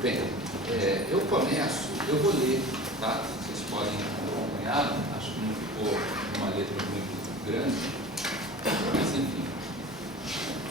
Bem, eu vou ler, tá? Vocês podem acompanhar, acho que não ficou uma letra muito grande, mas enfim.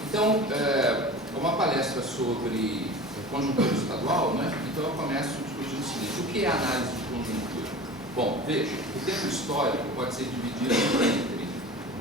Então, é uma palestra sobre conjuntura estadual, né? Então eu começo discutindo o seguinte: o que é análise de conjuntura? Bom, veja, o tempo histórico pode ser dividido entre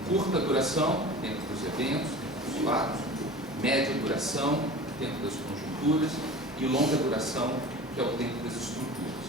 curta duração, tempo dos eventos, tempo dos fatos, média duração, tempo das conjunturas, e longa duração, que é o tempo das estruturas.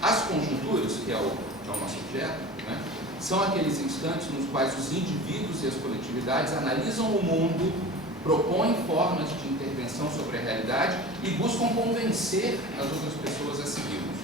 As conjunturas, que é o nosso objeto, né, são aqueles instantes nos quais os indivíduos e as coletividades analisam o mundo, propõem formas de intervenção sobre a realidade e buscam convencer as outras pessoas a segui-los.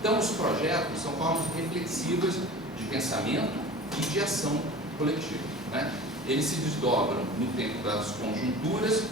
Então, os projetos são formas reflexivas de pensamento e de ação coletiva, né? Eles se desdobram no tempo das conjunturas,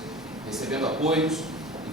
recebendo apoios,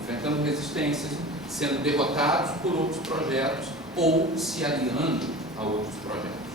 enfrentando resistências, sendo derrotados por outros projetos ou se aliando a outros projetos.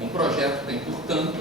Um projeto tem, portanto,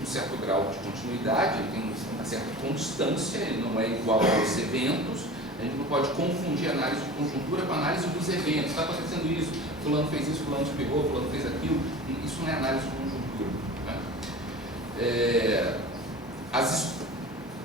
um certo grau de continuidade, ele tem uma certa constância, ele não é igual aos eventos. A gente não pode confundir análise de conjuntura com análise dos eventos. Está acontecendo isso, fulano fez isso, fulano espirrou, fulano fez aquilo. Isso não é análise de conjuntura, né?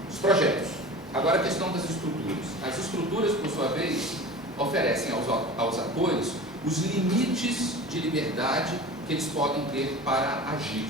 Os projetos. Agora a questão das estruturas. As estruturas, por sua vez, oferecem aos atores os limites de liberdade que eles podem ter para agir.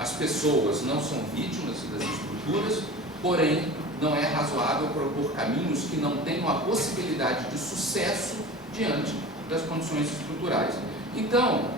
As pessoas não são vítimas das estruturas, porém, não é razoável propor caminhos que não tenham a possibilidade de sucesso diante das condições estruturais. Então,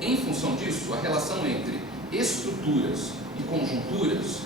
em função disso, a relação entre estruturas e conjunturas,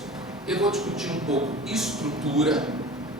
eu vou discutir um pouco estrutura,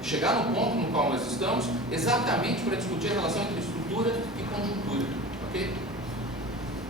chegar no ponto no qual nós estamos, exatamente para discutir a relação entre estrutura e conjuntura, ok?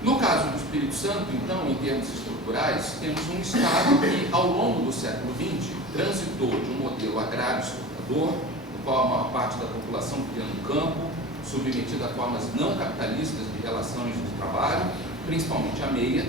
No caso do Espírito Santo, então, em termos estruturais, temos um Estado que, ao longo do século XX, transitou de um modelo agrário exportador, no qual a maior parte da população vivia no campo, submetida a formas não capitalistas de relações de trabalho, principalmente a meia,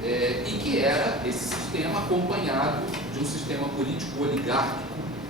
e que era esse sistema acompanhado de um sistema político oligárquico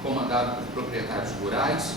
comandado por proprietários rurais.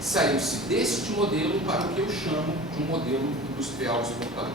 Saiu-se deste modelo para o que eu chamo de um modelo industrial exportador.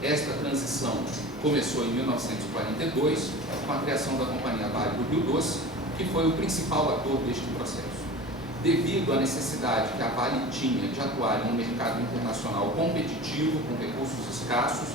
Esta transição começou em 1942, com a criação da Companhia Vale do Rio Doce, que foi o principal ator deste processo. Devido à necessidade que a Vale tinha de atuar em um mercado internacional competitivo, com recursos escassos,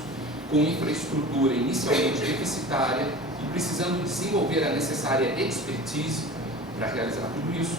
com infraestrutura inicialmente deficitária e precisando desenvolver a necessária expertise para realizar tudo isso,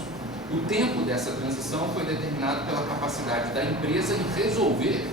o tempo dessa transição foi determinado pela capacidade da empresa em resolver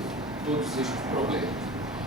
todos estes problemas.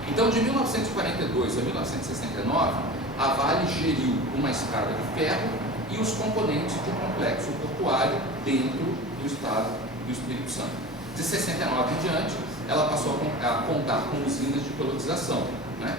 Então, de 1942 a 1969, a Vale geriu uma estrada de ferro e os componentes de um complexo portuário dentro do estado do Espírito Santo. De 69 em diante, ela passou a contar com usinas de peletização, né?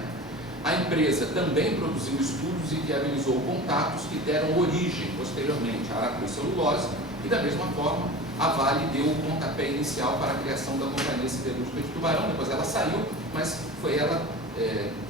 A empresa também produziu estudos e viabilizou contatos que deram origem, posteriormente, à Aracuí-Celulose, e da mesma forma, a Vale deu o pontapé inicial para a criação da Companhia Siderúrgica de Tubarão. Depois ela saiu, mas foi ela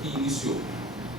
que iniciou.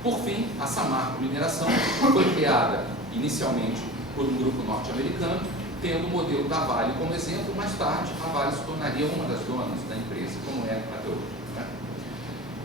Por fim, a Samarco Mineração foi criada inicialmente por um grupo norte-americano, tendo o modelo da Vale como exemplo. Mais tarde, a Vale se tornaria uma das donas da empresa, como é até hoje, né?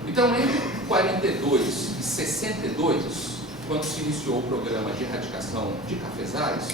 Então, entre 42 e 62, quando se iniciou o programa de erradicação de cafezais,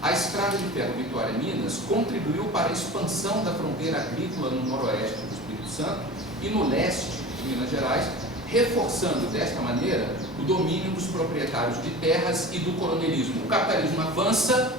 a Estrada de Ferro Vitória-Minas contribuiu para a expansão da fronteira agrícola no noroeste do Espírito Santo e no leste de Minas Gerais, reforçando desta maneira o domínio dos proprietários de terras e do coronelismo. O capitalismo avança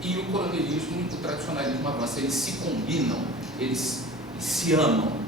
e o coronelismo e o tradicionalismo avançam. Eles se combinam, eles se amam.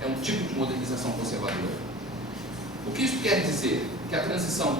É um tipo de modernização conservadora. O que isso quer dizer? Que a transição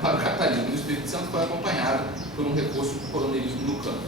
para o capitalismo no Espírito Santo foi acompanhada por um reforço do coronelismo no campo.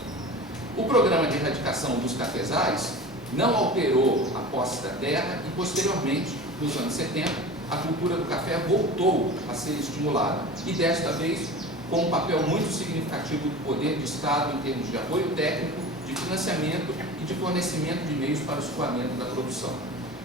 O programa de erradicação dos cafezais não alterou a posse da terra e, posteriormente, nos anos 70, a cultura do café voltou a ser estimulada, e desta vez com um papel muito significativo do poder de Estado em termos de apoio técnico, de financiamento e de fornecimento de meios para o escoamento da produção.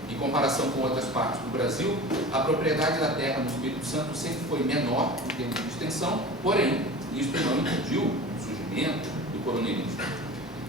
Em comparação com outras partes do Brasil, a propriedade da terra no Espírito Santo sempre foi menor em termos de extensão, porém, isso não impediu o surgimento do coronelismo.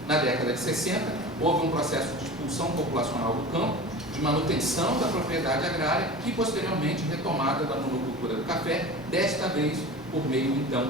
Na década de 60, houve um processo de expulsão populacional do campo, de manutenção da propriedade agrária e, posteriormente, retomada da monocultura do café, desta vez por meio, então,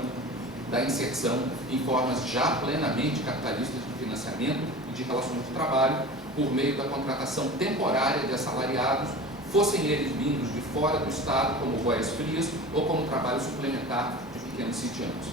da inserção em formas já plenamente capitalistas de financiamento e de relações de trabalho, por meio da contratação temporária de assalariados, fossem eles vindos de fora do Estado, como boias frias, ou como trabalho suplementar de pequenos sitiantes.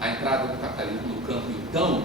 A entrada do capitalismo no campo, então,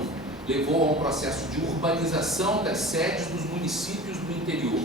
levou a um processo de urbanização das sedes dos municípios do interior.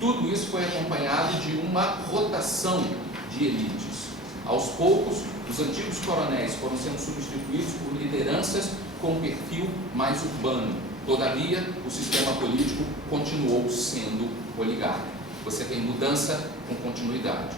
Tudo isso foi acompanhado de uma rotação de elites. Aos poucos, os antigos coronéis foram sendo substituídos por lideranças com perfil mais urbano. Todavia, o sistema político continuou sendo oligárquico. Você tem mudança com continuidade.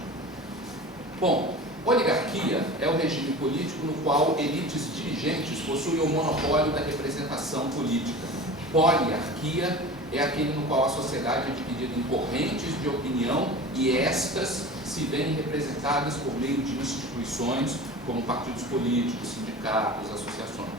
Bom, oligarquia é o regime político no qual elites dirigentes possuem o monopólio da representação política. Poliarquia é aquele no qual a sociedade é dividida em correntes de opinião e estas se veem representadas por meio de instituições como partidos políticos, sindicatos, associações.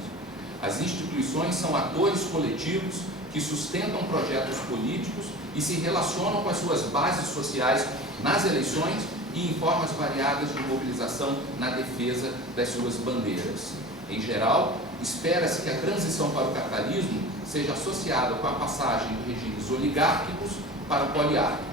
As instituições são atores coletivos que sustentam projetos políticos e se relacionam com as suas bases sociais nas eleições e em formas variadas de mobilização na defesa das suas bandeiras. Em geral, espera-se que a transição para o capitalismo seja associada com a passagem de regimes oligárquicos para poliárquicos.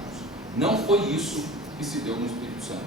Não foi isso que se deu no Espírito Santo.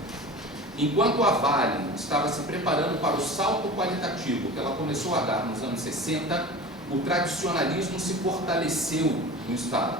Enquanto a Vale estava se preparando para o salto qualitativo que ela começou a dar nos anos 60, o tradicionalismo se fortaleceu no Estado.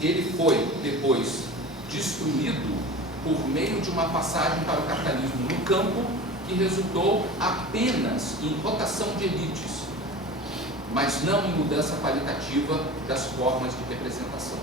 Ele foi depois destruído por meio de uma passagem para o capitalismo no campo, que resultou apenas em rotação de elites, mas não em mudança qualitativa das formas de representação.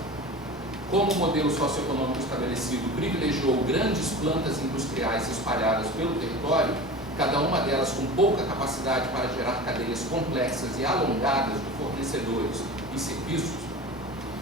Como o modelo socioeconômico estabelecido privilegiou grandes plantas industriais espalhadas pelo território, cada uma delas com pouca capacidade para gerar cadeias complexas e alongadas de fornecedores e serviços,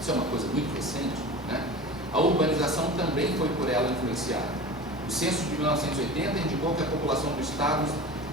isso é uma coisa muito recente, né? A urbanização também foi por ela influenciada. O censo de 1980 indicou que a população do Estado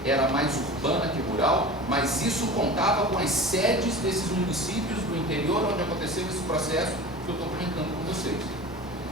era mais urbana que rural, mas isso contava com as sedes desses municípios do interior onde aconteceu esse processo que eu estou comentando com vocês.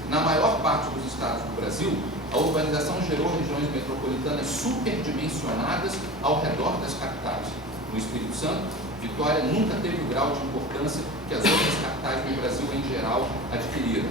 Na maior parte dos estados do Brasil, a urbanização gerou regiões metropolitanas superdimensionadas ao redor das capitais. No Espírito Santo, Vitória nunca teve o grau de importância que as outras capitais do Brasil em geral adquiriram.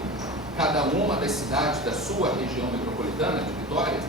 Cada uma das cidades da sua região metropolitana de Vitória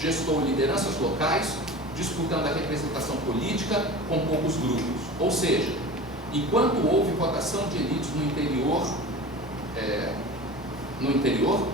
gestou lideranças locais, disputando a representação política com poucos grupos. Ou seja, enquanto houve votação de elites no interior,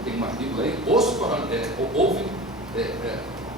tem uma vírgula aí, houve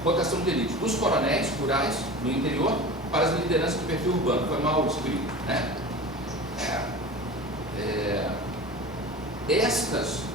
votação de elites dos coronéis rurais no interior para as lideranças de perfil urbano. Foi mal escrito, né?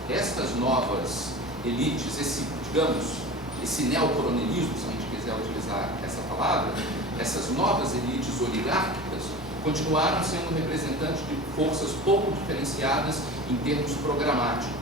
Estas novas elites, esse neocoronelismo, se a gente quiser utilizar essa palavra, essas novas elites oligárquicas continuaram sendo representantes de forças pouco diferenciadas em termos programáticos.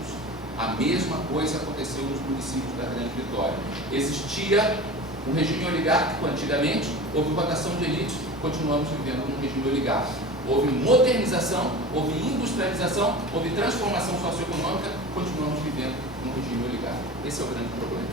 A mesma coisa aconteceu nos municípios da Grande Vitória. Existia um regime oligárquico antigamente, houve votação de elites, continuamos vivendo num regime oligárquico. Houve modernização, houve industrialização, houve transformação socioeconômica, continuamos vivendo num regime oligárquico. Esse é o grande problema.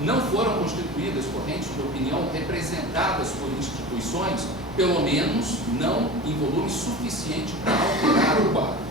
Não foram constituídas correntes de opinião representadas por instituições, pelo menos não em volume suficiente para alterar o quadro.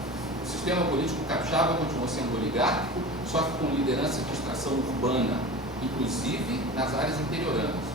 O sistema político capixaba continua sendo oligárquico, só que com liderança de extração urbana, inclusive nas áreas interioranas.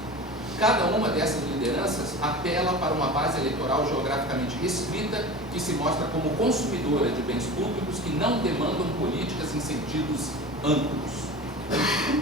Cada uma dessas lideranças apela para uma base eleitoral geograficamente restrita que se mostra como consumidora de bens públicos que não demandam políticas em sentidos amplos.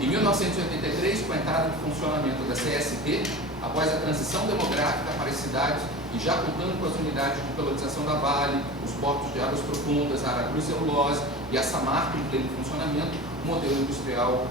Em 1983, com a entrada de funcionamento da CSP, após a transição demográfica para as cidades e já contando com as unidades de colonização da Vale, os portos de águas profundas, a Aracruz Celulose e a Samarco em pleno funcionamento, o modelo industrial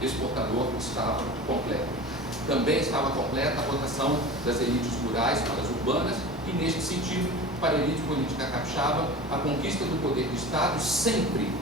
exportador estava completo. Também estava completa a votação das elites rurais para as urbanas e, neste sentido, para a elite política capixaba, a conquista do poder do Estado sempre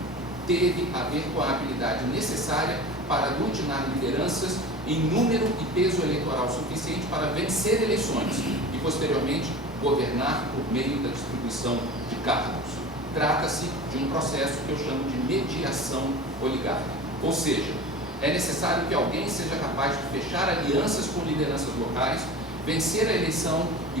teve a ver com a habilidade necessária para aglutinar lideranças em número e peso eleitoral suficiente para vencer eleições e, posteriormente, governar por meio da distribuição de cargos. Trata-se de um processo que eu chamo de mediação oligárquica. Ou seja, é necessário que alguém seja capaz de fechar alianças com lideranças locais, vencer a eleição e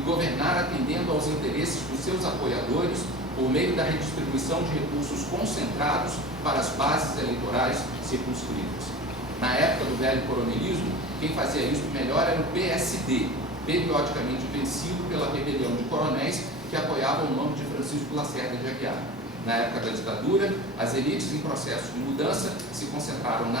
governar atendendo aos interesses dos seus apoiadores por meio da redistribuição de recursos concentrados para as bases eleitorais circunscritas. Na época do velho coronelismo, quem fazia isso melhor era o PSD, periodicamente vencido pela rebelião de coronéis que apoiavam o nome de Francisco Lacerda de Aguiar. Na época da ditadura, as elites em processo de mudança se concentraram na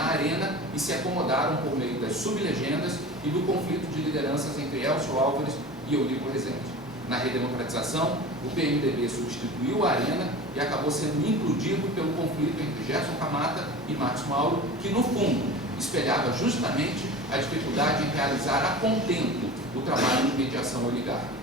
arena e se acomodaram por meio das sublegendas e do conflito de lideranças entre Elcio Álvares e Eurico Rezende. Na redemocratização, o PMDB substituiu a arena e acabou sendo incluído pelo conflito entre Gerson Camata e Max Mauro, que no fundo espelhava justamente a dificuldade em realizar a contento o trabalho de mediação oligárquica.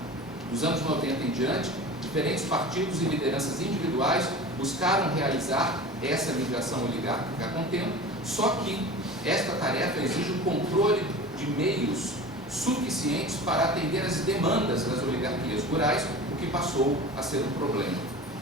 Dos anos 90 em diante, diferentes partidos e lideranças individuais buscaram realizar essa mediação oligárquica a contento, só que esta tarefa exige um controle de meios suficientes para atender às demandas das oligarquias rurais, o que passou a ser um problema.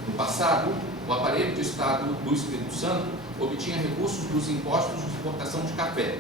No passado, o aparelho de Estado do Espírito Santo obtinha recursos dos impostos de exportação de café,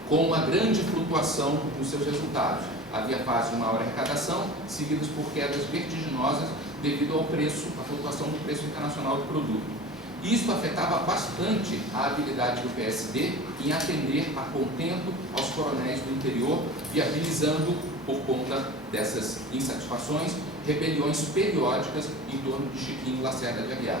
com uma grande flutuação nos seus resultados. Havia fases de maior arrecadação, seguidas por quedas vertiginosas devido ao preço, à flutuação do preço internacional do produto. Isso afetava bastante a habilidade do PSD em atender a contento aos coronéis do interior, viabilizando, por conta dessas insatisfações, rebeliões periódicas em torno de Chiquinho Lacerda de Aguiar.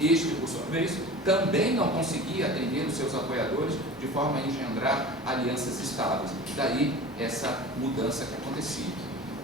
Este, por sua vez, também não conseguia atender os seus apoiadores de forma a engendrar alianças estáveis. Daí essa mudança que acontecia.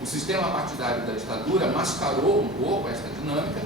O sistema partidário da ditadura mascarou um pouco essa dinâmica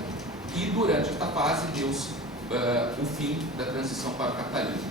e, durante esta fase, deu-se o fim da transição para o capitalismo.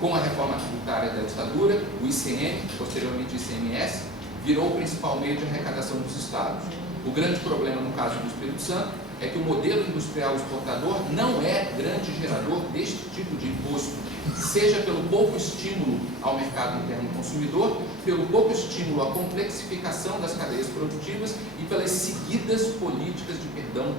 Com a reforma tributária da ditadura, o ICM, posteriormente o ICMS, virou o principal meio de arrecadação dos estados. O grande problema no caso do Espírito Santo é que o modelo industrial exportador não é grande gerador deste tipo de imposto, seja pelo pouco estímulo ao mercado interno consumidor, pelo pouco estímulo à complexificação das cadeias produtivas e pelas seguidas políticas de perdão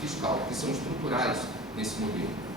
fiscal, que são estruturais nesse modelo.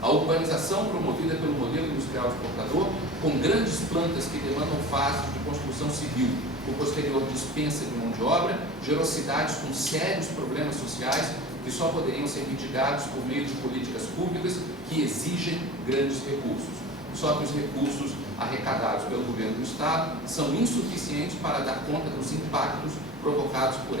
A urbanização promovida pelo modelo industrial exportador, com grandes plantas que demandam fases de construção civil, o posterior dispensa de mão de obra, gerou cidades com sérios problemas sociais que só poderiam ser mitigados por meio de políticas públicas que exigem grandes recursos. Só que os recursos arrecadados pelo governo do Estado são insuficientes para dar conta dos impactos provocados por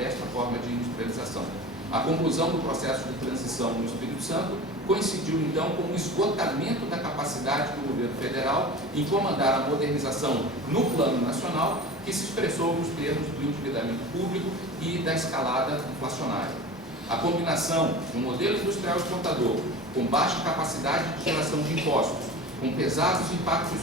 esta forma de industrialização. A conclusão do processo de transição no Espírito Santo coincidiu então com o esgotamento da capacidade do governo federal em comandar a modernização no plano nacional, que se expressou nos termos do endividamento público e da escalada inflacionária. A combinação de um modelo industrial exportador com baixa capacidade de geração de impostos, com pesados impactos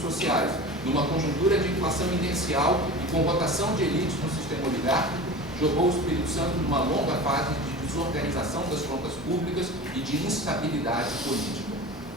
sociais, numa conjuntura de inflação inercial e com rotação de elites no sistema oligárquico, jogou o Espírito Santo numa longa fase de desorganização das contas públicas e de instabilidade política.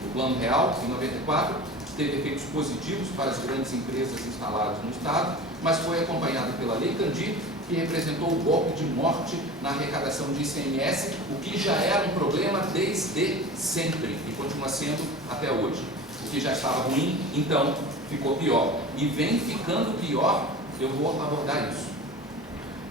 O Plano Real, em 94, teve efeitos positivos para as grandes empresas instaladas no Estado, mas foi acompanhado pela Lei Candir, que representou o golpe de morte na arrecadação de ICMS, o que já era um problema desde sempre e continua sendo até hoje. O que já estava ruim, então, ficou pior. E vem ficando pior, eu vou abordar isso.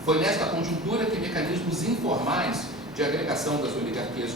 Foi nesta conjuntura que mecanismos informais de agregação das oligarquias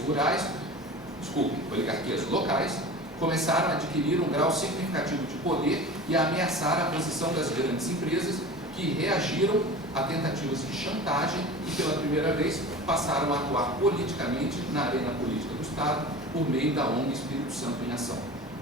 locais, começaram a adquirir um grau significativo de poder e a ameaçar a posição das grandes empresas, que reagiram a tentativas de chantagem e, pela primeira vez, passaram a atuar politicamente na arena política do Estado por meio da ONG Espírito Santo em Ação.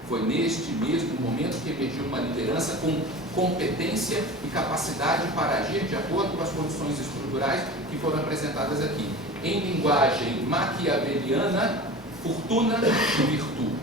Foi neste mesmo momento que emergiu uma liderança com competência e capacidade para agir de acordo com as condições estruturais que foram apresentadas aqui. Em linguagem maquiaveliana, fortuna e virtude.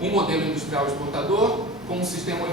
Um modelo industrial exportador com um sistema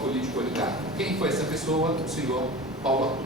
político oligárquico. Quem foi essa pessoa? O senhor Paulo Arthur.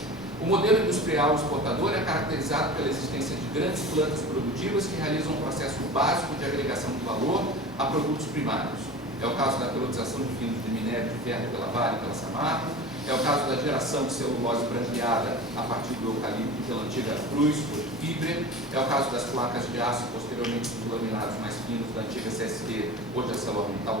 O modelo industrial exportador é caracterizado pela existência de grandes plantas produtivas que realizam um processo básico de agregação de valor a produtos primários. É o caso da peletização de finos de minério de ferro pela Vale e pela Samarco, É o caso da geração de celulose branqueada a partir do eucalipto pela antiga Cruz, hoje Fibra. É o caso das placas de aço, posteriormente dos laminados mais finos da antiga CST, hoje a ArcelorMittal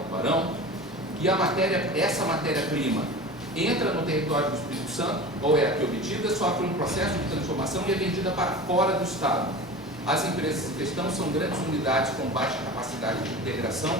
Tubarão. E essa matéria-prima entra no território do Espírito Santo, ou é aqui obtida, sofre um processo de transformação e é vendida para fora do Estado. As empresas em questão são grandes unidades com baixa capacidade de integração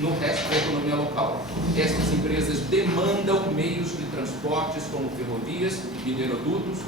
no resto da economia local. Estas empresas demandam meios de transportes como ferrovias, minerodutos,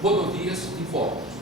rodovias e portos.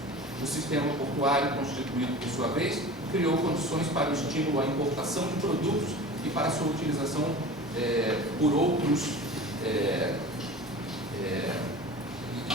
O sistema portuário, constituído por sua vez, criou condições para o estímulo à importação de produtos e para a sua utilização por outros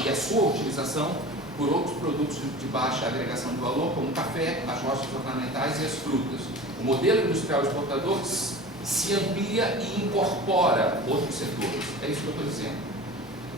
e a sua utilização por outros produtos de baixa agregação de valor, como o café, as rochas ornamentais e as frutas. O modelo industrial exportador se amplia e incorpora outros setores. É isso que eu estou dizendo.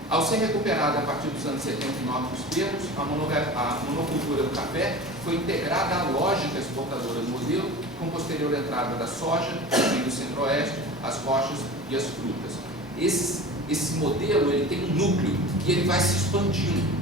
Ao ser recuperada a partir dos anos 70 em novos termos, a monocultura do café foi integrada à lógica exportadora do modelo, com posterior entrada da soja, do centro-oeste, as rochas e as frutas. Esse modelo ele tem um núcleo e ele vai se expandindo.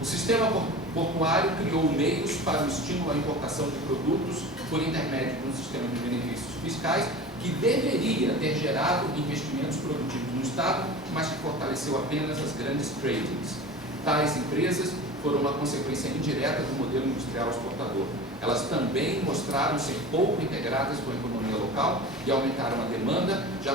O sistema portuário criou meios para o estímulo à importação de produtos por intermédio de um sistema de benefícios fiscais que deveria ter gerado investimentos produtivos no Estado, mas que fortaleceu apenas as grandes tradings. Tais empresas foram uma consequência indireta do modelo industrial exportador. Elas também mostraram ser pouco integradas com a economia local e aumentaram a demanda, já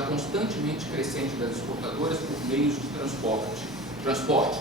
constantemente crescente das exportadoras por meios de transporte. Transporte,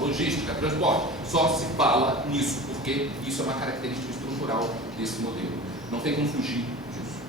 logística, transporte. Só se fala nisso, porque isso é uma característica estrutural desse modelo. Não tem como fugir disso.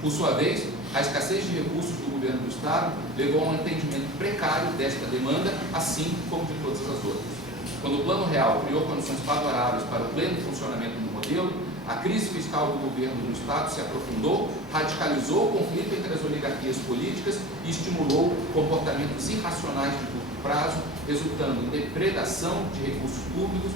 Por sua vez, a escassez de recursos do governo do Estado levou a um entendimento precário desta demanda, assim como de todas as outras. Quando o Plano Real criou condições favoráveis para o pleno funcionamento do modelo, a crise fiscal do governo do Estado se aprofundou, radicalizou o conflito entre as oligarquias políticas e estimulou comportamentos irracionais de curto prazo, resultando em depredação de recursos públicos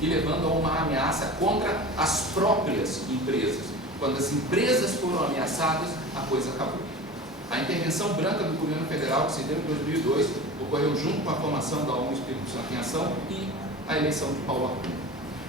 e levando a uma ameaça contra as próprias empresas. Quando as empresas foram ameaçadas, a coisa acabou. A intervenção branca do governo federal, que se deu em 2002, ocorreu junto com a formação da ONU Espírito Santo em Ação e a eleição de Paulo Arthur.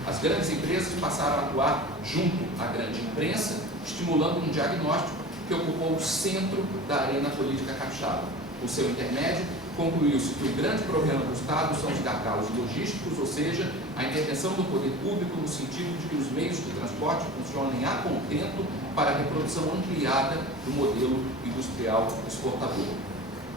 As grandes empresas passaram a atuar junto à grande imprensa, estimulando um diagnóstico que ocupou o centro da arena política capixaba. Por seu intermédio, concluiu-se que o grande problema do Estado são os gargalos logísticos, ou seja, a intervenção do poder público no sentido de que os meios de transporte funcionem a contento para a reprodução ampliada do modelo industrial exportador.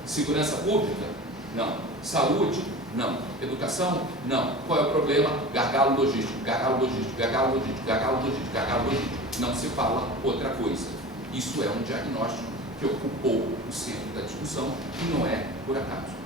Segurança pública? Não. Saúde? Não. Educação? Não. Qual é o problema? Gargalo logístico, gargalo logístico, gargalo logístico, gargalo logístico, gargalo logístico. Não se fala outra coisa. Isso é um diagnóstico que ocupou o centro da discussão e não é por acaso.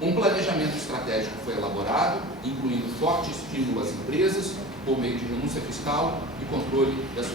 Um planejamento estratégico foi elaborado, incluindo forte estímulo às empresas, por meio de renúncia fiscal e controle das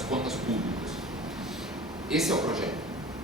contas públicas. Esse é o projeto,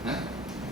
né?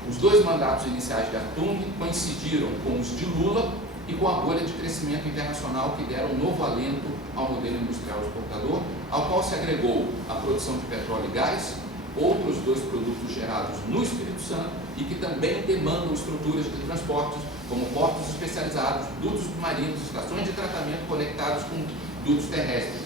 Os dois mandatos iniciais de Artung coincidiram com os de Lula e com a bolha de crescimento internacional que deram um novo alento ao modelo industrial exportador, ao qual se agregou a produção de petróleo e gás, outros dois produtos gerados no Espírito Santo e que também demandam estruturas de transportes, como portos especializados, dutos submarinos, estações de tratamento conectados com dutos terrestres.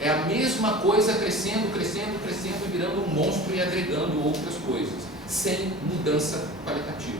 É a mesma coisa crescendo e virando um monstro e agregando outras coisas, sem mudança qualitativa.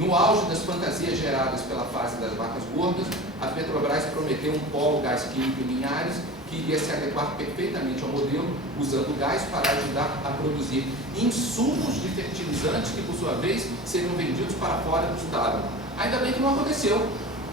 No auge das fantasias geradas pela fase das vacas gordas, a Petrobras prometeu um polo gás químico em Linhares que iria se adequar perfeitamente ao modelo, usando gás para ajudar a produzir insumos de fertilizantes que, por sua vez, seriam vendidos para fora do Estado. Ainda bem que não aconteceu,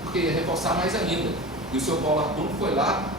porque ia reforçar mais ainda. E o seu Paulo Arthur foi lá,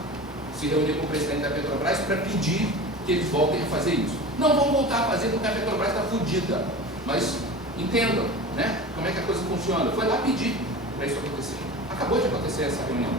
se reuniu com o presidente da Petrobras para pedir que eles voltem a fazer isso. Não vão voltar a fazer porque a Petrobras está fodida, mas entendam, né, como é que a coisa funciona. Foi lá pedir para isso acontecer. Acabou de acontecer essa reunião.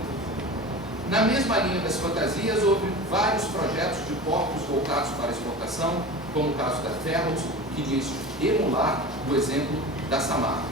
Na mesma linha das fantasias, houve vários projetos de portos voltados para a exportação, como o caso da Ferros, que diz emular o exemplo da Samar.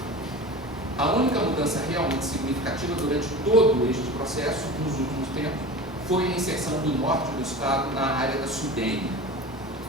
A única mudança realmente significativa durante todo este processo, nos últimos tempos, foi a inserção do norte do estado na área da Sudene.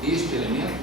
Este elemento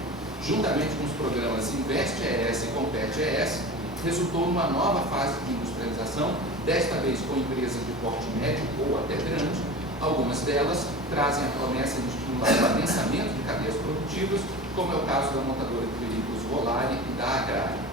juntamente com os programas Investe ES e Compete ES, resultou numa nova fase de industrialização, desta vez com empresas de porte médio ou até grande. Algumas delas trazem a promessa de estimular o adensamento de cadeias produtivas, como é o caso da montadora de veículos Volare e da Agrária.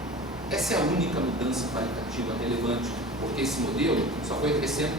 Essa é a única mudança qualitativa relevante, porque esse modelo só foi crescendo.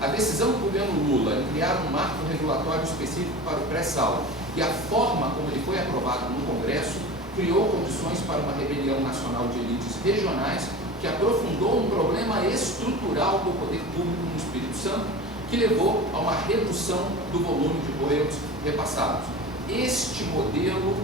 A decisão do governo Lula em criar um marco regulatório específico para o pré-sal e a forma como ele foi aprovado no Congresso criou condições para uma rebelião nacional de elites regionais que aprofundou um problema estrutural do poder público no Espírito Santo, que levou a uma redução do volume de royalties repassados. Este modelo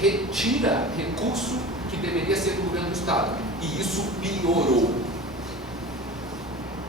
retira recurso que deveria ser do governo do Estado, e isso piorou.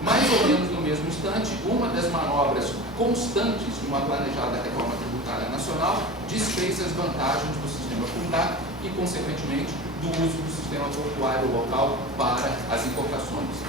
Mais ou menos no mesmo instante, uma das manobras constantes de uma planejada reforma tributária nacional desfez as vantagens do sistema Fundap e, consequentemente, do uso do sistema portuário local para as importações.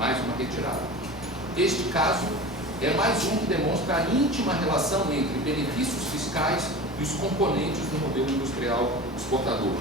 Mais uma retirada. Este caso é mais um que demonstra a íntima relação entre benefícios fiscais e os componentes do modelo industrial exportador.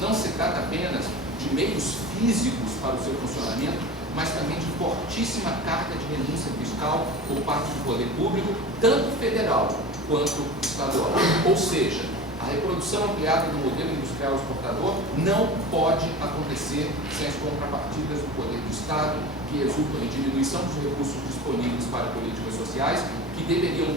Não se trata apenas de meios físicos para o seu funcionamento, mas também de fortíssima carga de renúncia fiscal por parte do poder público, tanto federal quanto estadual. Ou seja, a reprodução ampliada do modelo industrial exportador não pode acontecer sem as contrapartidas do poder do Estado, que resultam em diminuição dos recursos disponíveis para políticas sociais, que deveriam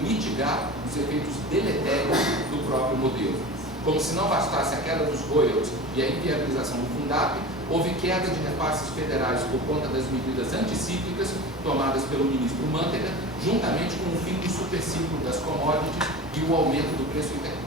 mitigar os efeitos deletérios do próprio modelo. Como se não bastasse a queda dos royalties e a inviabilização do Fundap, houve queda de repasses federais por conta das medidas anticíclicas tomadas pelo ministro Manteiga, juntamente com o fim do superciclo das commodities e o aumento do preço internacional.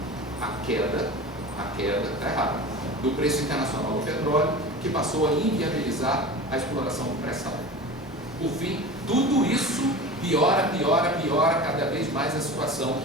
Está errado, do preço internacional do petróleo, que passou a inviabilizar a exploração do pré-sal. Por fim, tudo isso piora cada vez mais a situação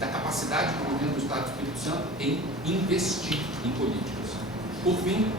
da capacidade do governo do Estado do Espírito Santo em investir em políticas. Por fim,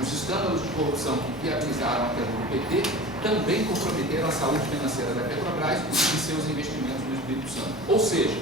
os escândalos de corrupção que viabilizaram a queda do PT também comprometeram a saúde financeira da Petrobras e seus investimentos no Espírito Santo. Ou seja,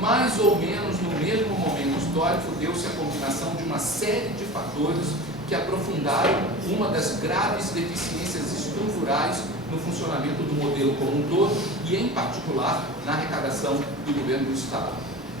mais ou menos no mesmo momento histórico, deu-se a combinação de uma série de fatores que aprofundaram uma das graves deficiências estruturais no funcionamento do modelo como um todo e, em particular, na arrecadação do governo do Estado.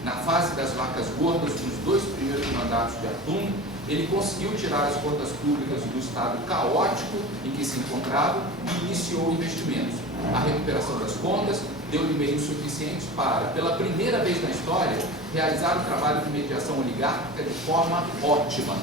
Na fase das vacas gordas dos 2 primeiros mandatos de Artung, ele conseguiu tirar as contas públicas do estado caótico em que se encontrava e iniciou investimentos. A recuperação das contas deu-lhe meios suficientes para, pela primeira vez na história, realizar o trabalho de mediação oligárquica de forma ótima.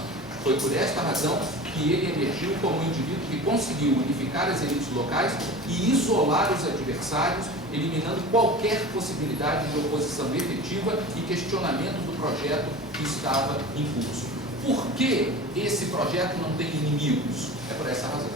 Foi por esta razão que ele emergiu como um indivíduo que conseguiu unificar as elites locais e isolar os adversários, eliminando qualquer possibilidade de oposição efetiva e questionamento do projeto que estava em curso. Por que esse projeto não tem inimigos? É por essa razão.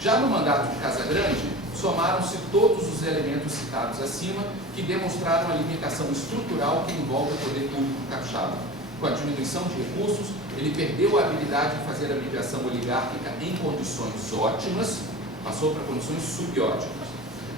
Já no mandato de Casagrande, somaram-se todos os elementos citados acima que demonstraram a limitação estrutural que envolve o poder público capixaba. Com a diminuição de recursos, ele perdeu a habilidade de fazer a mediação oligárquica em condições ótimas, passou para condições subótimas.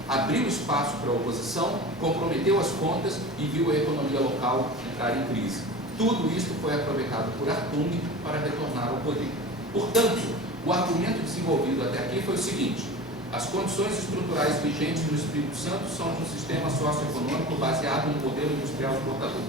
Abriu espaço para a oposição, comprometeu as contas e viu a economia local entrar em crise. Tudo isso foi aproveitado por Artung para retornar ao poder. Portanto, o argumento desenvolvido até aqui foi o seguinte: as condições estruturais vigentes no Espírito Santo são de um sistema socioeconômico baseado no modelo industrial exportador.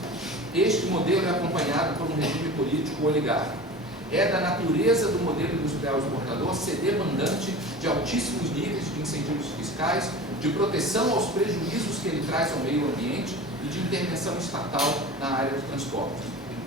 Este modelo é acompanhado por um regime político oligárquico. É da natureza do modelo industrial exportador ser demandante de altíssimos níveis de incentivos fiscais, de proteção aos prejuízos que ele traz ao meio ambiente e de intervenção estatal na área de transporte.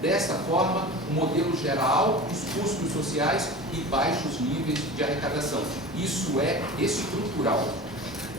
Desta forma, o modelo gera altos custos sociais e baixos níveis de arrecadação. Isso é estrutural.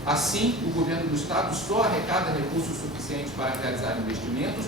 Assim, o governo do Estado só arrecada recursos suficientes para realizar investimentos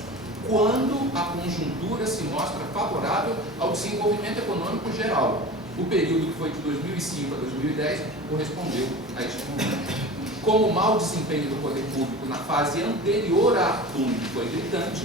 quando a conjuntura se mostra favorável ao desenvolvimento econômico geral. O período que foi de 2005 a 2010 correspondeu a este momento. Como o mau desempenho do poder público na fase anterior a Artung foi gritante,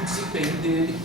o desempenho dele,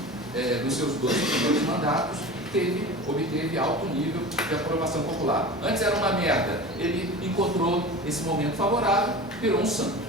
nos seus 2 primeiros mandatos, obteve alto nível de aprovação popular. Antes era uma merda, ele encontrou esse momento favorável, virou um santo.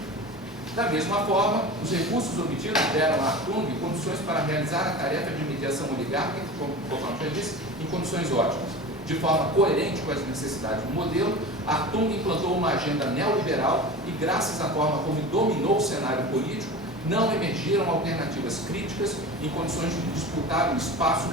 Da mesma forma, os recursos obtidos deram à Artung condições para realizar a tarefa de mediação oligárquica, como já disse, em condições ótimas. De forma coerente com as necessidades do modelo, a Artung implantou uma agenda neoliberal e, graças à forma como dominou o cenário político, não emergiram alternativas críticas em condições de disputar o espaço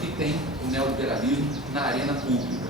que tem o neoliberalismo na arena pública.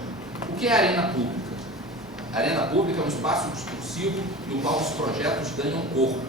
O que é a arena pública? A arena pública é um espaço discursivo no qual os projetos ganham corpo.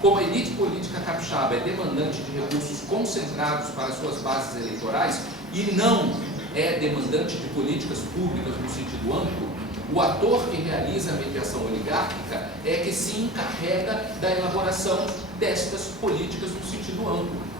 Como a elite política capixaba é demandante de recursos concentrados para suas bases eleitorais e não é demandante de políticas públicas no sentido amplo, o ator que realiza a mediação oligárquica é que se encarrega da elaboração destas políticas no sentido amplo.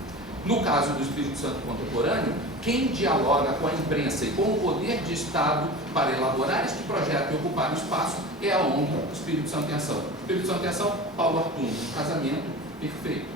No caso do Espírito Santo contemporâneo, quem dialoga com a imprensa e com o poder de Estado para elaborar este projeto e ocupar o espaço é a ONG Espírito Santo em Ação. Espírito Santo em Ação, Paulo Artung, casamento perfeito.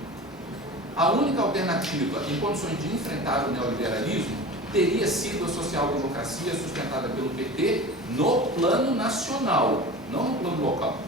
A única alternativa em condições de enfrentar o neoliberalismo teria sido a social-democracia sustentada pelo PT no plano nacional, não no plano local.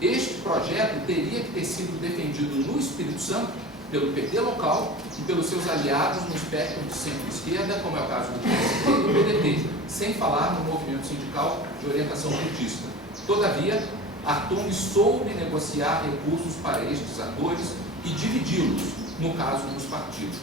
Este projeto teria que ter sido defendido no Espírito Santo pelo PT local e pelos seus aliados no espectro de centro-esquerda, como é o caso do PSB e do PDT, sem falar no movimento sindical de orientação petista. Todavia, Artung soube negociar recursos para estes atores e dividi-los, no caso dos partidos.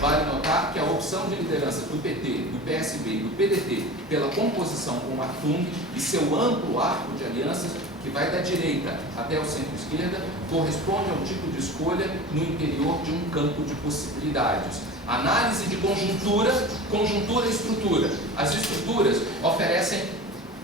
Vale notar que a opção de liderança do PT, do PSB e do PDT pela composição com Artung e seu amplo arco de alianças, que vai da direita até o centro-esquerda, corresponde a um tipo de escolha no interior de um campo de possibilidades. Análise de conjuntura, conjuntura e estrutura. As estruturas oferecem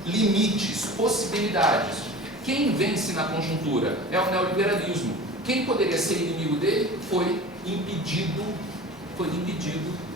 limites, possibilidades. Quem vence na conjuntura é o neoliberalismo. Quem poderia ser inimigo dele foi impedido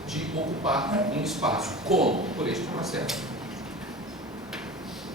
de ocupar um espaço. Como? Por este processo.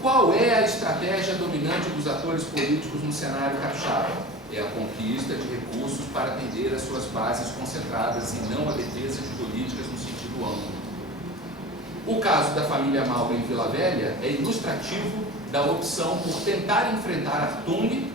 Qual é a estratégia dominante dos atores políticos no cenário capixaba? É a conquista de recursos para atender às suas bases concentradas e não a defesa de políticas no sentido amplo. O caso da família Mauro em Vila Velha é ilustrativo da opção por tentar enfrentar Artung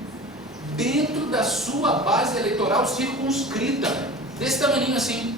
dentro da sua base eleitoral circunscrita, desse tamanho assim.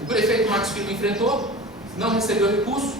O prefeito Max Filho enfrentou, não recebeu recurso,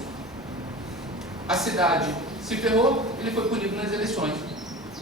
a cidade se ferrou, ele foi punido nas eleições.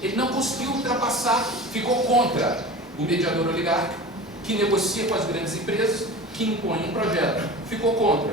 Ele não conseguiu ultrapassar, ficou contra o mediador oligárquico, que negocia com as grandes empresas, que impõe um projeto. Ficou contra.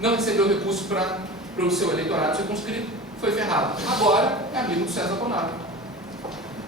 Não recebeu recurso para o seu eleitorado circunscrito, foi ferrado. Agora é amigo do César Bonaro.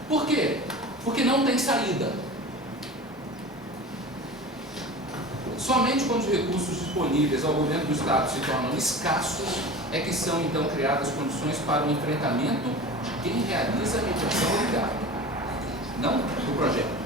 Por quê? Porque não tem saída. Somente quando os recursos disponíveis ao governo do Estado se tornam escassos é que são então criadas condições para o enfrentamento de quem realiza a mediação oligárquica, não do projeto.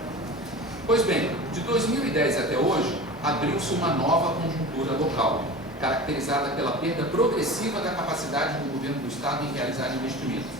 Pois bem, de 2010 até hoje, abriu-se uma nova conjuntura local, caracterizada pela perda progressiva da capacidade do governo do Estado em realizar investimentos.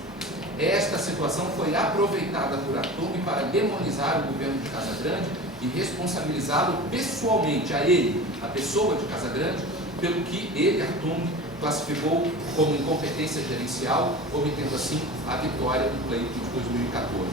Esta situação foi aproveitada por Artung para demonizar o governo de Casagrande e responsabilizá-lo pessoalmente, a ele, a pessoa de Casagrande, pelo que ele, Artung, classificou como incompetência gerencial, obtendo assim a vitória do pleito de 2014.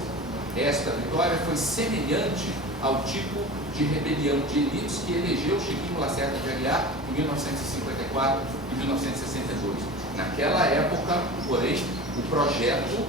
Esta vitória foi semelhante ao tipo de rebelião de elites que elegeu Chiquinho Lacerda de Aguiar em 1954 e 1962. Naquela época, porém, o projeto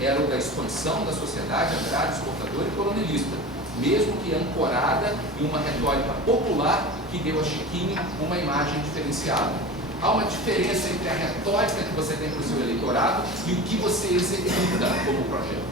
era o da expansão da sociedade agrária, exportadora e colonialista, mesmo que ancorada em uma retórica popular que deu a Chiquinho uma imagem diferenciada. Há uma diferença entre a retórica que você tem para o seu eleitorado e o que você executa como projeto.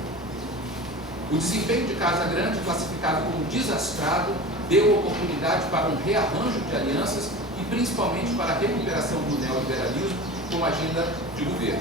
O desempenho de Casagrande, classificado como desastrado, deu oportunidade para um rearranjo de alianças e principalmente para a recuperação do neoliberalismo como agenda de governo.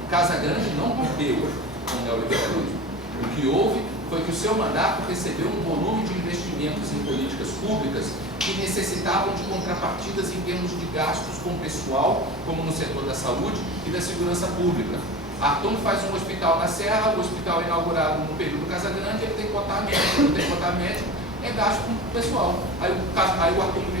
Casagrande não rompeu com o neoliberalismo. O que houve foi que o seu mandato recebeu um volume de investimentos em políticas públicas que necessitavam de contrapartidas em termos de gastos com pessoal, como no setor da saúde e da segurança pública. Artung faz um hospital na Serra, o hospital é inaugurado no período Casagrande, ele tem que botar médico, não tem que botar médico, é gasto com pessoal. Aí o Artung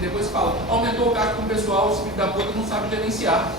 depois fala, aumentou o gasto com pessoal, o filho da puta não sabe gerenciar.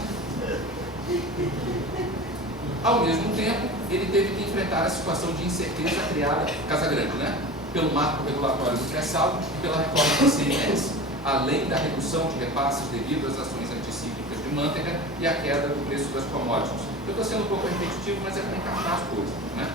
Ao mesmo tempo, ele teve que enfrentar a situação de incerteza criada, Casa Grande, né? Pelo marco regulatório do pré-sal e pela reforma da CMS, além da redução de repasses devido às ações anticíclicas de manteiga e a queda do preço das commodities. Eu estou sendo um pouco repetitivo, mas é para encaixar as coisas, né?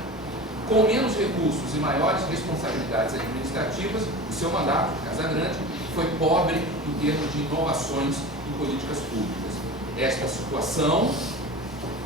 Com menos recursos e maiores responsabilidades administrativas, o seu mandato, Casa Grande, foi pobre em termos de inovações em políticas públicas. Esta situação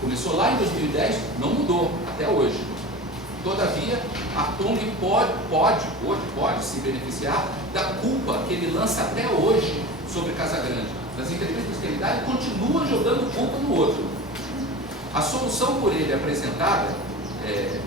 começou lá em 2010, não mudou até hoje. Todavia, a Tung pode se beneficiar da culpa que ele lança até hoje sobre Casa Grande. Nas entrevistas que ele dá, ele continua jogando culpa no outro. A solução por ele apresentada,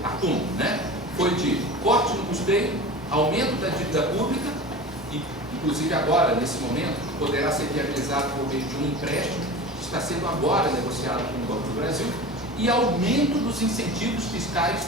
a Tung, né, foi de corte no custeio, aumento da dívida pública, e inclusive agora, nesse momento, poderá ser viabilizado por meio de um empréstimo que está sendo agora negociado com o Banco do Brasil, e aumento dos incentivos fiscais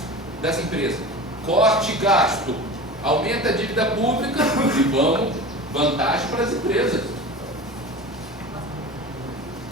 das empresas. Corte gasto, aumenta a dívida pública e vantagem para as empresas.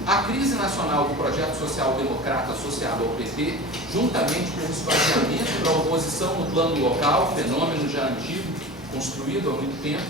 A crise nacional do projeto social-democrata associado ao PT, juntamente com o esvaziamento da oposição no plano local, fenômeno já antigo, construído há muito tempo,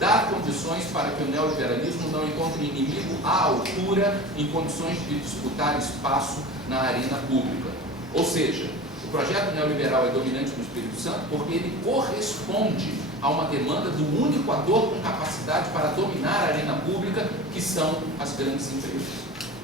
dá condições para que o neoliberalismo não encontre inimigo à altura em condições de disputar espaço na arena pública. Ou seja, o projeto neoliberal é dominante no Espírito Santo porque ele corresponde a uma demanda do único ator com capacidade para dominar a arena pública, que são as grandes empresas.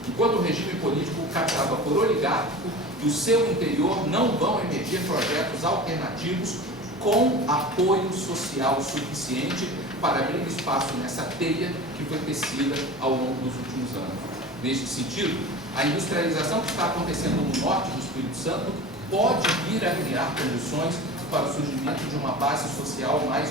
Enquanto o regime político captava por oligárquico, do seu interior não vão emergir projetos alternativos com apoio social suficiente para abrir espaço nessa teia que foi tecida ao longo dos últimos anos. Neste sentido, a industrialização que está acontecendo no norte do Espírito Santo pode vir a criar condições para o surgimento de uma base social mais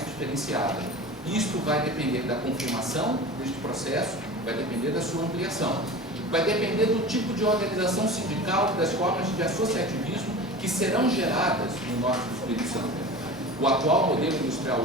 diferenciada. Isto vai depender da confirmação deste processo, vai depender da sua ampliação, vai depender do tipo de organização sindical e das formas de associativismo que serão geradas no norte do Espírito Santo. O atual modelo industrial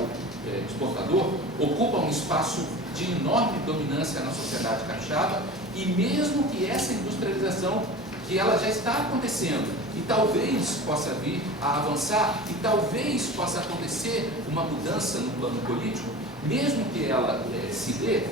exportador ocupa um espaço de enorme dominância na sociedade capixaba, e mesmo que essa industrialização, que ela já está acontecendo e talvez possa vir a avançar e talvez possa acontecer uma mudança no plano político, mesmo que ela se dê,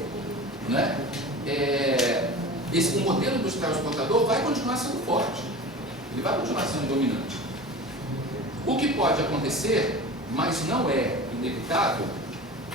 né, o modelo industrial exportador vai continuar sendo forte, ele vai continuar sendo dominante. O que pode acontecer, mas não é inevitável,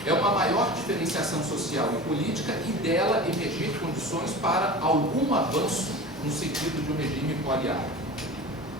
é uma maior diferenciação social e política e dela emergir condições para algum avanço no sentido de um regime poliário.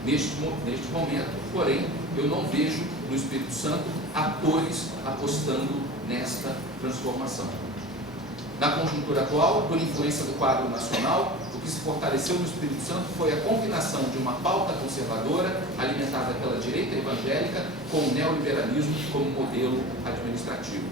Neste momento, porém, eu não vejo no Espírito Santo atores apostando nesta transformação. Na conjuntura atual, por influência do quadro nacional, o que se fortaleceu no Espírito Santo foi a combinação de uma pauta conservadora, alimentada pela direita evangélica, com o neoliberalismo como modelo administrativo.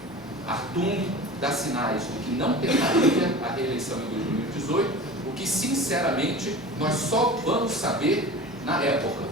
Artung dá sinais de que não tentaria a reeleição em 2018, o que, sinceramente, nós só vamos saber na época.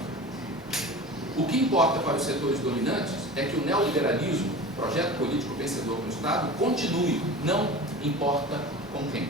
O que importa para os setores dominantes é que o neoliberalismo, projeto político vencedor no Estado, continue, não importa com quem.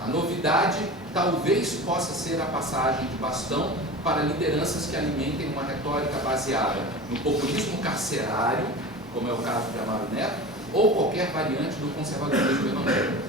A novidade talvez possa ser a passagem de bastão para lideranças que alimentem uma retórica baseada no populismo carcerário, como é o caso de Amaro Neto, ou qualquer variante do conservadorismo evangélico.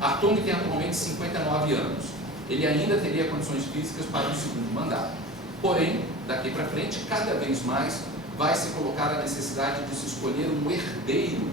Artung tem atualmente 59 anos. Ele ainda teria condições físicas para um segundo mandato. Porém, daqui para frente, cada vez mais vai se colocar a necessidade de se escolher um herdeiro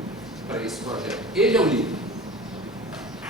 para esse projeto. Ele é o líder.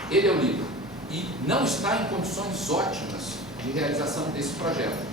Ele é o líder. E não está em condições ótimas de realização desse projeto.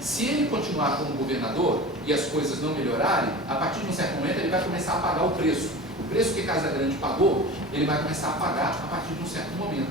Se ele continuar como governador e as coisas não melhorarem, a partir de um certo momento ele vai começar a pagar o preço. O preço que Casa Grande pagou, ele vai começar a pagar a partir de um certo momento.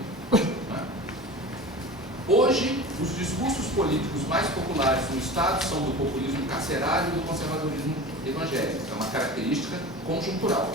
Hoje, os discursos políticos mais populares no Estado são do populismo carcerário e do conservadorismo evangélico. É uma característica conjuntural.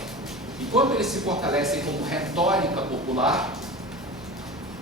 Enquanto eles se fortalecem como retórica popular,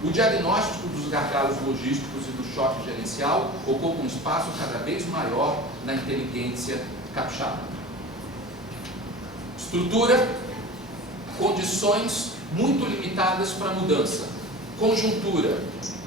o diagnóstico dos gargalos logísticos e do choque gerencial ocupa um espaço cada vez maior na inteligência capixaba. Estrutura, condições muito limitadas para mudança. Conjuntura,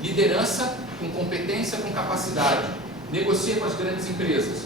liderança com competência, com capacidade. negocia com as grandes empresas.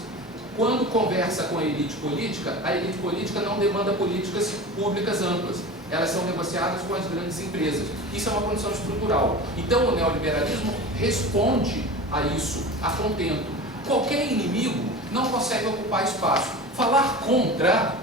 Quando conversa com a elite política não demanda políticas públicas amplas. Elas são negociadas com as grandes empresas. Isso é uma condição estrutural. Então o neoliberalismo responde a isso, a contento. Qualquer inimigo não consegue ocupar espaço. Falar contra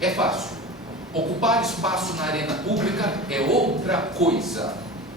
é fácil. Ocupar espaço na arena pública é outra coisa.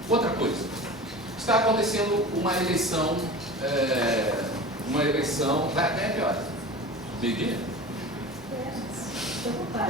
Outra coisa. Está acontecendo uma eleição, vai até pior. Meio-dia?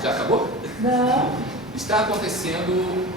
Já acabou? Não. Está acontecendo.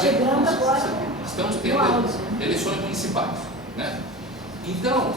Chegando agora. Estamos tendo eleições municipais, né? Então,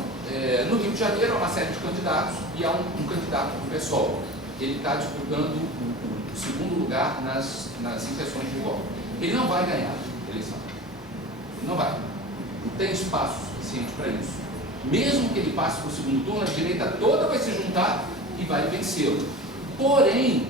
no Rio de Janeiro há uma série de candidatos e há um candidato do PSOL. Ele está disputando o segundo lugar nas intenções de voto. Ele não vai ganhar a eleição. Não vai. Não tem espaço suficiente para isso. Mesmo que ele passe para o segundo turno, a direita toda vai se juntar e vai vencê-lo. Porém,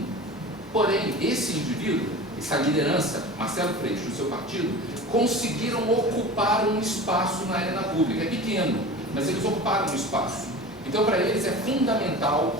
esse indivíduo, essa liderança, Marcelo Freixo, do seu partido, conseguiram ocupar um espaço na arena pública. É pequeno, mas eles ocuparam um espaço. Então, para eles é fundamental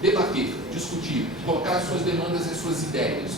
debater, discutir, colocar as suas demandas e as suas ideias.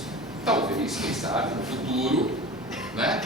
Talvez, quem sabe, no futuro, né?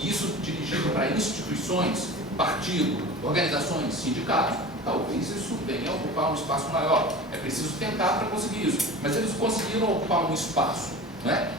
Isso dirigido para instituições, partido, organizações, sindicatos, talvez isso venha a ocupar um espaço maior. É preciso tentar para conseguir isso. Mas eles conseguiram ocupar um espaço, né?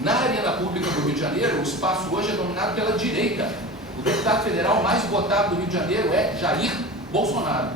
Na arena pública do Rio de Janeiro, o espaço hoje é dominado pela direita. O deputado federal mais votado do Rio de Janeiro é Jair Bolsonaro.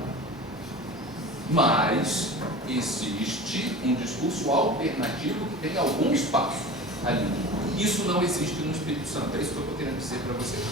Mas existe um discurso alternativo que tem algum espaço ali. Isso não existe no Espírito Santo. É isso que eu estou querendo dizer para vocês,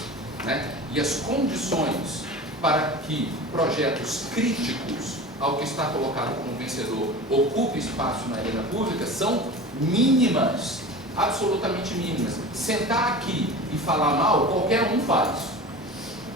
né? E as condições para que projetos críticos ao que está colocado como vencedor ocupe espaço na arena pública são mínimas, absolutamente mínimas. Sentar aqui e falar mal, qualquer um faz.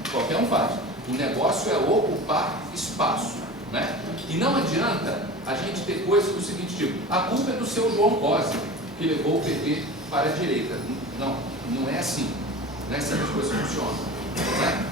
Qualquer um faz. O negócio é ocupar espaço, né? E não adianta a gente ter coisas do seguinte tipo: a culpa é do seu João Cosi, que levou o PT para a direita. Não é assim. Não é assim que as coisas funcionam, né?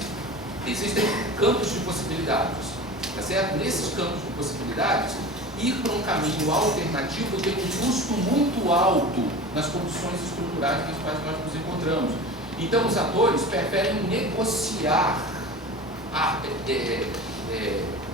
Existem campos de possibilidades, tá certo? Nesses campos de possibilidades, ir para um caminho alternativo tem um custo muito alto nas condições estruturais nas quais nós nos encontramos. Então, os atores preferem negociar,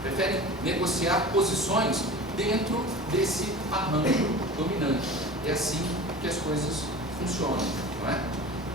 preferem negociar posições dentro desse arranjo dominante. É assim que as coisas funcionam, não é?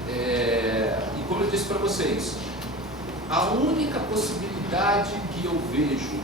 E como eu disse para vocês, a única possibilidade que eu vejo,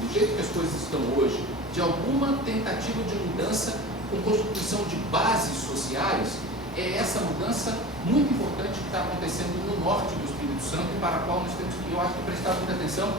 do jeito que as coisas estão hoje, de alguma tentativa de mudança com constituição de bases sociais, é essa mudança muito importante que está acontecendo no norte do Espírito Santo e para a qual nós temos que, eu acho, que prestar muita atenção.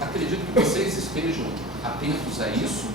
Acredito que vocês estejam atentos a isso.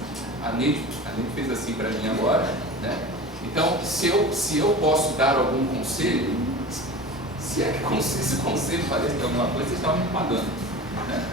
A Neide fez assim para mim agora, né? Então, se eu posso dar algum conselho, se é que esse conselho parece que é alguma coisa, vocês estavam me pagando, né?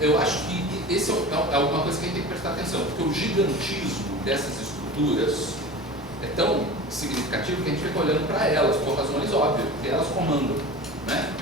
Eu acho que esse é alguma coisa que a gente tem que prestar atenção, porque o gigantismo dessas estruturas é tão significativo que a gente fica olhando para elas, por razões óbvias, porque elas comandam, né?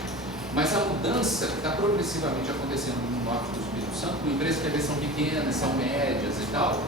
Mas a mudança que está progressivamente acontecendo no norte do Espírito Santo, com empresas que às vezes são pequenas, são médias e tal,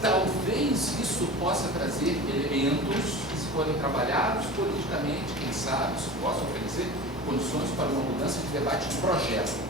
talvez isso possa trazer elementos que, se forem trabalhados politicamente, quem sabe, isso possa oferecer condições para uma mudança de debate de projeto.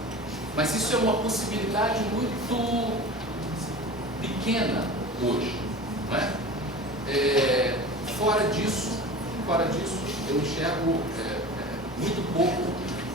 Mas isso é uma possibilidade muito pequena hoje, não é? Fora disso, eu enxergo muito pouco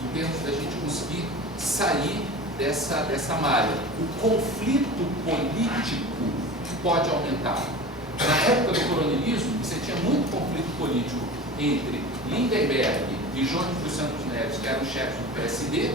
em termos da gente conseguir sair dessa malha. O conflito político pode aumentar. Na época do coronelismo, você tinha muito conflito político entre Lindenberg e Jones dos Santos Neves, que eram chefes do PSD,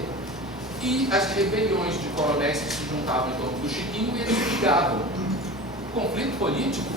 e as rebeliões de coronéis que se juntavam em torno do Chiquinho e eles brigavam. Conflito político,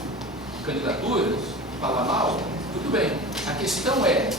candidaturas, falar mal, tudo bem. A questão é,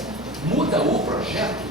muda o projeto?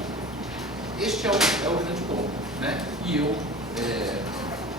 Este é o grande ponto, né? E eu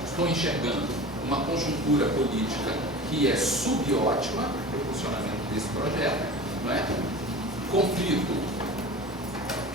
estou enxergando uma conjuntura política que é subótima para o funcionamento desse projeto, não é? Conflito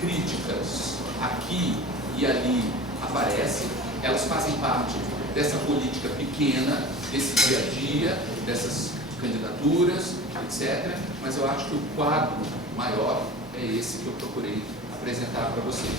críticas aqui e ali aparecem, elas fazem parte dessa política pequena, desse dia a dia, dessas candidaturas, etc. Mas eu acho que o quadro maior é esse que eu procurei apresentar para vocês.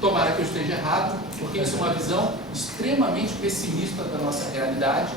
Tomara que eu esteja errado, porque isso é uma visão extremamente pessimista da nossa realidade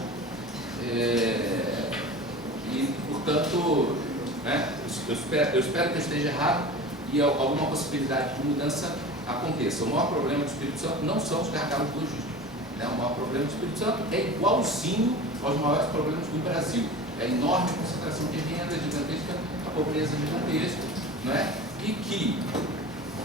e, portanto, né, eu espero que eu esteja errado e alguma possibilidade de mudança aconteça. O maior problema do Espírito Santo não são os gargalos logísticos, né? O maior problema do Espírito Santo é igualzinho aos maiores problemas do Brasil. É a enorme concentração de renda gigantesca, a pobreza gigantesca, né? E que,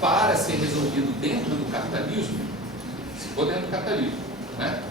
para ser resolvido dentro do capitalismo, se for dentro do capitalismo, né?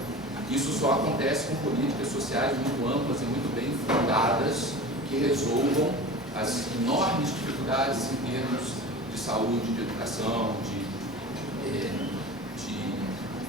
Isso só acontece com políticas sociais muito amplas e muito bem fundadas que resolvam as enormes dificuldades em termos de saúde, de educação, de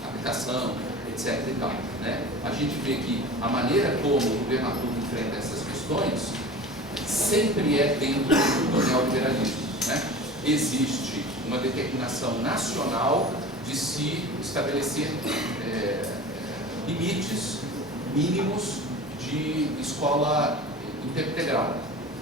habitação, etc. e tal, né? A gente vê que a maneira como o governo Arthur enfrenta essas questões sempre é dentro do neoliberalismo, né? Existe uma determinação nacional de se estabelecer limites mínimos de escola integral,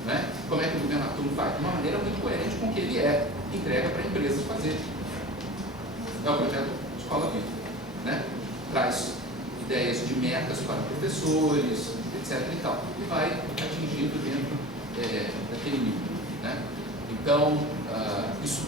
né? Como é que o governo Arthur faz? De uma maneira muito coerente com o que ele entrega para empresas fazer. É o projeto Escola Viva, né? Traz ideias de metas para professores, etc. e tal, e vai atingindo dentro daquele nível, né? Então, isso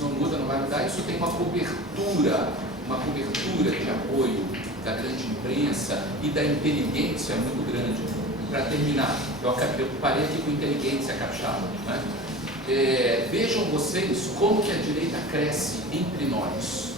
não muda, não vai mudar. Isso tem uma cobertura de apoio da grande imprensa e da inteligência muito grande. Para terminar, eu parei aqui com inteligência capixaba, né? Vejam vocês como que a direita cresce entre nós.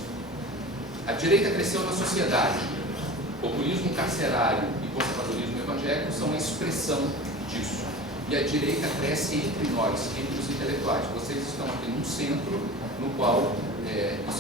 A direita cresceu na sociedade. Populismo carcerário e conservadorismo evangélico são a expressão disso. E a direita cresce entre nós, entre os intelectuais. Vocês estão aqui num centro no qual,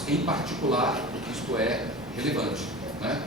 em particular, isto é relevante, né?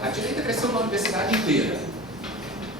A direita cresceu na universidade inteira.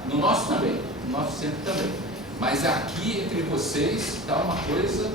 No nosso também, no nosso centro também. Mas aqui entre vocês está uma coisa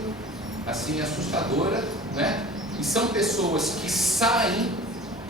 assim assustadora, né? E são pessoas que saem,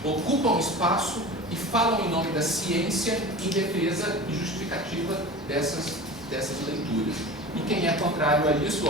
ocupam espaço e falam em nome da ciência em defesa e justificativa dessas leituras. E quem é contrário a isso,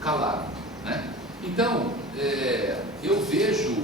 calado, né? Então, eu vejo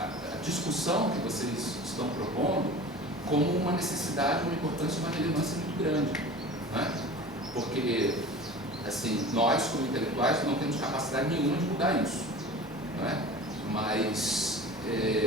a discussão que vocês estão propondo como uma necessidade, uma importância, uma relevância muito grande, né? Porque, assim, nós como intelectuais não temos capacidade nenhuma de mudar isso, né? Mas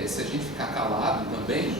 se a gente ficar calado também,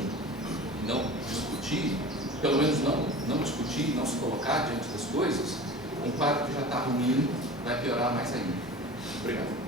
não discutir, pelo menos não discutir, não se colocar diante das coisas, um quadro que já está ruim vai piorar mais ainda. Obrigado.